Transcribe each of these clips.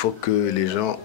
faut que les gens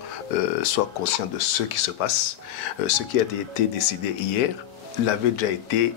soient conscients de ce qui se passe. Ce qui a été décidé hier l'avait déjà été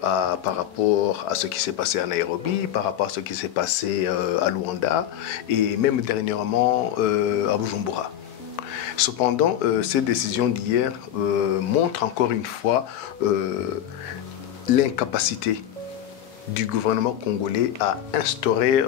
par rapport à ce qui s'est passé à Nairobi, par rapport à ce qui s'est passé à Luanda et même dernièrement à Bujumbura. Cependant, ces décisions d'hier montrent encore une fois l'incapacité du gouvernement congolais à instaurer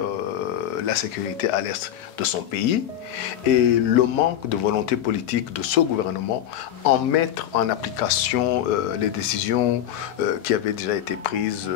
la sécurité à l'est de son pays et le manque de volonté politique de ce gouvernement en mettre en application les décisions qui avaient déjà été prises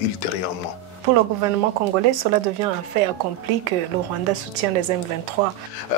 ultérieurement. Pour le gouvernement congolais, cela devient un fait accompli que le Rwanda soutient les M23.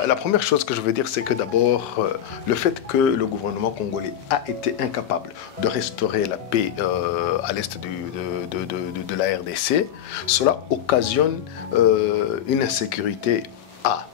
La première chose que je veux dire, c'est que d'abord, le fait que le gouvernement congolais a été incapable de restaurer la paix à l'est de la RDC, cela occasionne une insécurité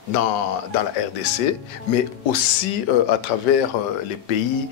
dans la RDC, mais aussi à travers les pays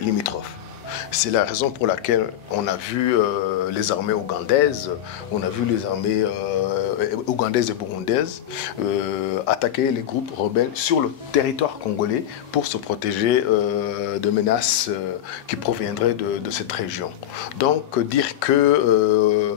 limitrophes. C'est la raison pour laquelle on a vu les armées ougandaises, on a vu les armées ougandaises et burundaises attaquer les groupes rebelles sur le territoire congolais pour se protéger de menaces qui proviendraient de cette région. Donc dire que,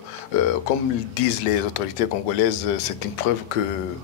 comme disent les autorités congolaises, c'est une preuve que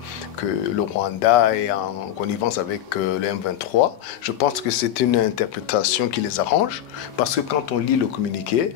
le Rwanda est en connivence avec le M23, je pense que c'est une interprétation qui les arrange. Parce que quand on lit le communiqué,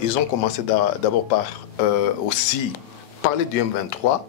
ils ont commencé d'abord par aussi parler du M23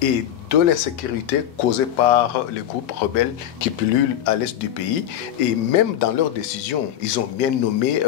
et de l'insécurité causée par les groupes rebelles qui pullulent à l'est du pays. Et même dans leurs décisions, ils ont bien nommé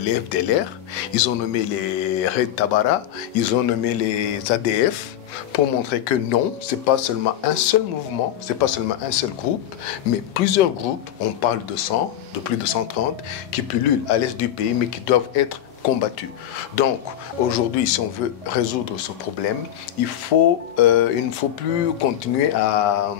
les FDLR, ils ont nommé les Red Tabara, ils ont nommé les ADF, pour montrer que non, ce n'est pas seulement un seul mouvement, ce n'est pas seulement un seul groupe, mais plusieurs groupes, on parle de 100, de plus de 130, qui pullulent à l'est du pays, mais qui doivent être combattus. Donc, aujourd'hui, si on veut résoudre ce problème, il ne faut plus continuer à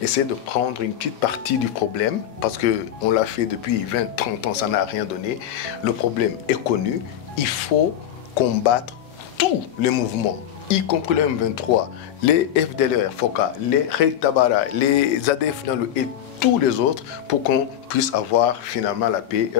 essayer de prendre une petite partie du problème, parce qu'on l'a fait depuis 20-30 ans, ça n'a rien donné. Le problème est connu, il faut combattre tous les mouvements, y compris le M23, les FDLR, FOCA, les Red Tabara, les ADF et tous les autres, pour qu'on puisse avoir finalement la paix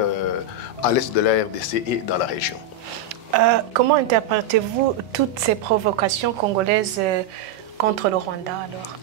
à l'est de la RDC et dans la région. Comment interprétez-vous toutes ces provocations congolaises contre le Rwanda alors?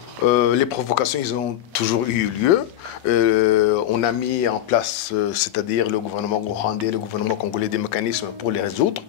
Les provocations, ils ont toujours eu lieu. On a mis en place, c'est-à-dire le gouvernement rwandais, le gouvernement congolais, des mécanismes pour les résoudre.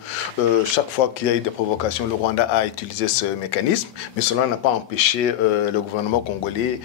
Chaque fois qu'il y a eu des provocations, le Rwanda a utilisé ce mécanisme, mais cela n'a pas empêché le gouvernement congolais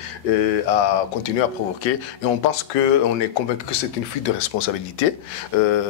à continuer à provoquer. Et on pense on est convaincu que c'est une fuite de responsabilité.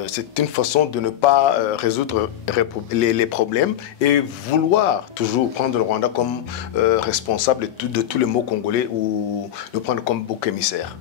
C'est une façon de ne pas résoudre les problèmes et vouloir toujours prendre le Rwanda comme responsable de tous les maux congolais ou le prendre comme bouc émissaire.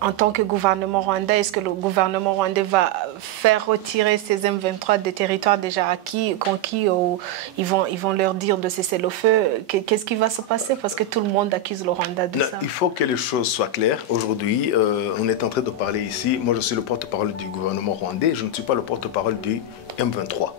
En tant que gouvernement rwandais, est-ce que le gouvernement rwandais va faire retirer ces M23 des territoires déjà conquis ou ils vont leur dire de cesser le feu? Qu'est-ce qui va se passer? Parce que tout le monde accuse le Rwanda de ça. Il faut que les choses soient claires. Aujourd'hui, on est en train de parler ici. Moi, je suis le porte-parole du gouvernement rwandais. Je ne suis pas le porte-parole du M23.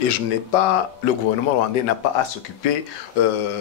Et le gouvernement rwandais n'a pas à s'occuper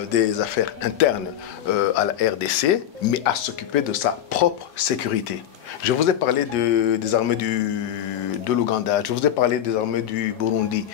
des affaires internes à la RDC, mais à s'occuper de sa propre sécurité. Je vous ai parlé des armées de l'Ouganda, je vous ai parlé des armées du Burundi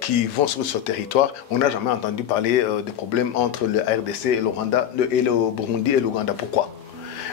qui vont sur ce territoire. On n'a jamais entendu parler des problèmes entre le RDC et le Rwanda, et le Burundi et l'Ouganda. Pourquoi ?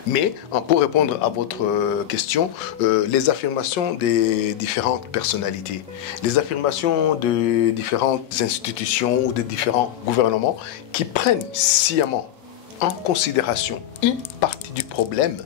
Mais pour répondre à votre question, les affirmations des différentes personnalités, les affirmations de différentes institutions ou de différents gouvernements qui prennent sciemment en considération une partie du problème,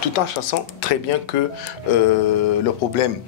tout en sachant très bien que le problème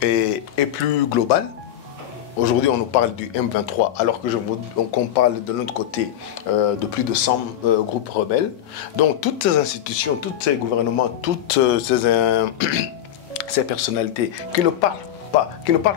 est plus global. Aujourd'hui, on nous parle du M23, alors qu'on parle de l'autre côté de plus de 100 groupes rebelles. Donc, toutes ces institutions, tous ces gouvernements, toutes ces personnalités qui ne parlent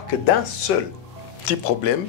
que d'un seul petit problème,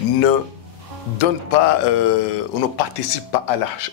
ne participent pas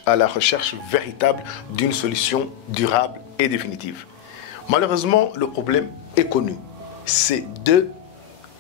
à la recherche véritable d'une solution durable et définitive. Malheureusement, le problème est connu. C'est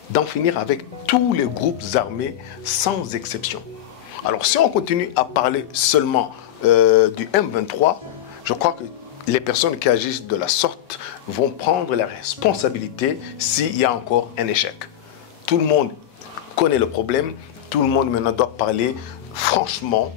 d'en finir avec tous les groupes armés sans exception. Alors si on continue à parler seulement du M23, je crois que les personnes qui agissent de la sorte vont prendre la responsabilité s'il y a encore un échec. Tout le monde connaît le problème, tout le monde maintenant doit parler franchement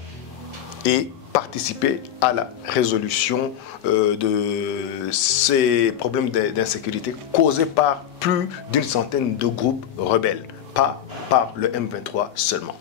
et participer à la résolution de ces problèmes d'insécurité causés par plus d'une centaine de groupes rebelles, pas par le M23 seulement.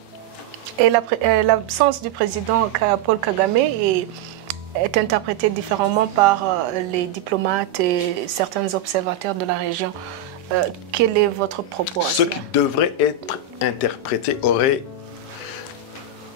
Et l'absence du président Paul Kagame est interprétée différemment par les diplomates et certains observateurs de la région. Quel est votre propos à Ce cela? qui devrait être interprété aurait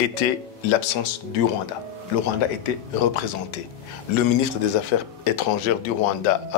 été l'absence du Rwanda. Le Rwanda était représenté. Le ministre des Affaires étrangères du Rwanda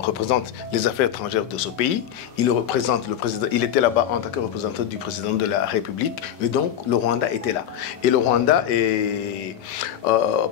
représente les affaires étrangères de ce pays. Il représente le président. Il était là-bas en tant que représentant du président de la République. Et donc, le Rwanda était là. Et le Rwanda,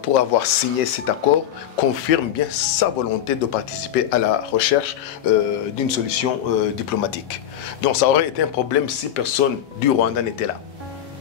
pour avoir signé cet accord, confirme bien sa volonté de participer à la recherche d'une solution diplomatique. Donc, ça aurait été un problème si personne du Rwanda n'était là.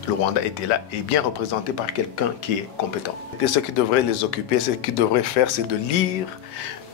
Le Rwanda était là et bien représenté par quelqu'un qui est compétent. Et ce qui devrait les occuper, ce qu'ils devraient faire, c'est de lire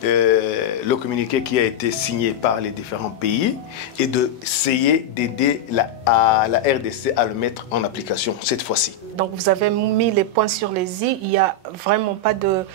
le communiqué qui a été signé par les différents pays et d'essayer d'aider la RDC à le mettre en application cette fois-ci. Donc vous avez mis les points sur les i, il n'y a vraiment pas de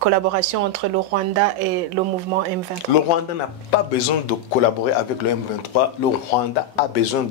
collaboration entre le Rwanda et le mouvement M23. Le Rwanda n'a pas besoin de collaborer avec le M23, le Rwanda a besoin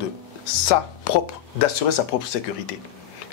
d'assurer sa propre sécurité.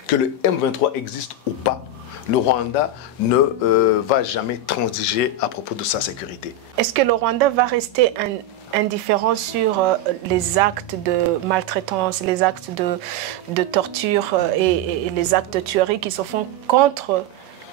Que le M23 existe ou pas, le Rwanda ne va jamais transiger à propos de sa sécurité. Est-ce que le Rwanda va rester indifférent sur les actes de maltraitance, les actes de torture et les actes de tuerie qui se font contre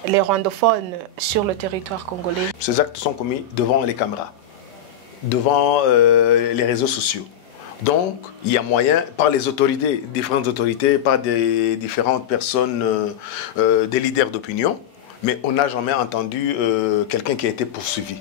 les rwandophones sur le territoire congolais? Ces actes sont commis devant les caméras, devant les réseaux sociaux. Donc, il y a moyen, par les autorités, différentes autorités, par des différentes personnes, des leaders d'opinion, mais on n'a jamais entendu quelqu'un qui a été poursuivi.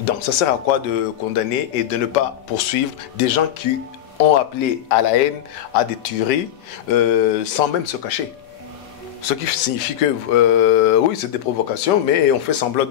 Donc, ça sert à quoi de condamner et de ne pas poursuivre des gens qui ont appelé à la haine, à des tueries, sans même se cacher? Ce qui signifie que, oui, c'est des provocations, mais on fait semblant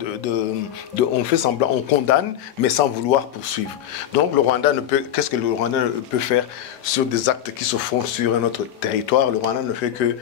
on condamne, mais sans vouloir poursuivre. Donc le Rwanda ne peut, qu'est-ce que le Rwanda peut faire sur des actes qui se font sur un autre territoire? Le Rwanda ne fait que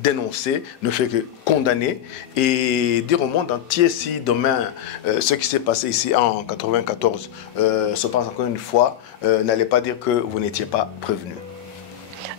dénoncer, ne fait que condamner et dire au monde entier si demain, ce qui s'est passé ici en 1994 se passe encore une fois, n'allez pas dire que vous n'étiez pas prévenu.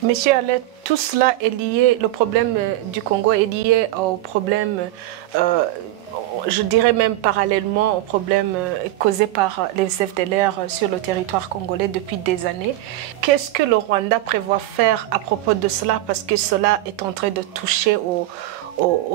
Monsieur Allet, tout cela est lié, le problème du Congo est lié au problème, je dirais même parallèlement au problème causé par les FDLR sur le territoire congolais depuis des années. Qu'est-ce que le Rwanda prévoit faire à propos de cela? Parce que cela est en train de toucher aux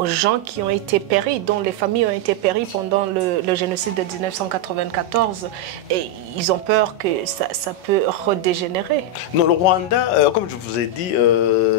gens qui ont été péris, dont les familles ont été péries pendant le génocide de 1994 et ils ont peur que ça peut redégénérer. Non, le Rwanda, comme je vous ai dit,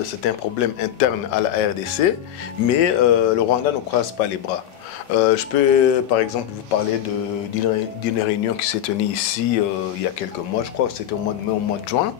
c'est un problème interne à la RDC, mais le Rwanda ne croise pas les bras. Je peux par exemple vous parler d'une réunion qui s'est tenue ici il y a quelques mois, je crois que c'était au mois de mai, au mois de juin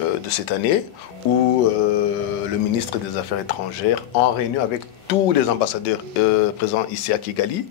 de cette année, où le ministre des Affaires étrangères, en réunion avec tous les ambassadeurs présents ici à Kigali,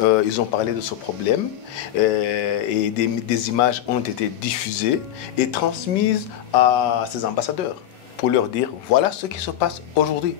ils ont parlé de ce problème et des images ont été diffusées et transmises à ces ambassadeurs pour leur dire voilà ce qui se passe aujourd'hui.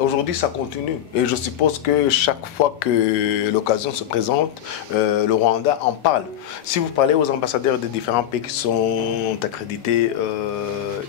Aujourd'hui, ça continue et je suppose que chaque fois que l'occasion se présente, le Rwanda en parle. Si vous parlez aux ambassadeurs des différents pays qui sont accrédités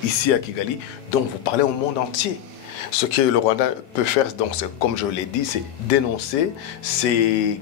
ici à Kigali, donc vous parlez au monde entier. Ce que le Rwanda peut faire, donc, comme je l'ai dit, c'est dénoncer, c'est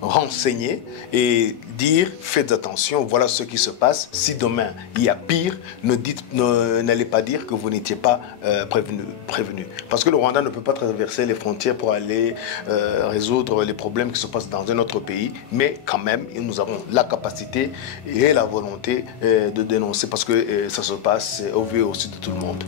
renseigner et dire faites attention, voilà ce qui se passe. Si demain il y a pire, n'allez pas dire que vous n'étiez pas prévenu. Parce que le Rwanda ne peut pas traverser les frontières pour aller résoudre les problèmes qui se passent dans un autre pays, mais quand même nous avons la capacité et la volonté de dénoncer parce que ça se passe au vu aussi de tout le monde.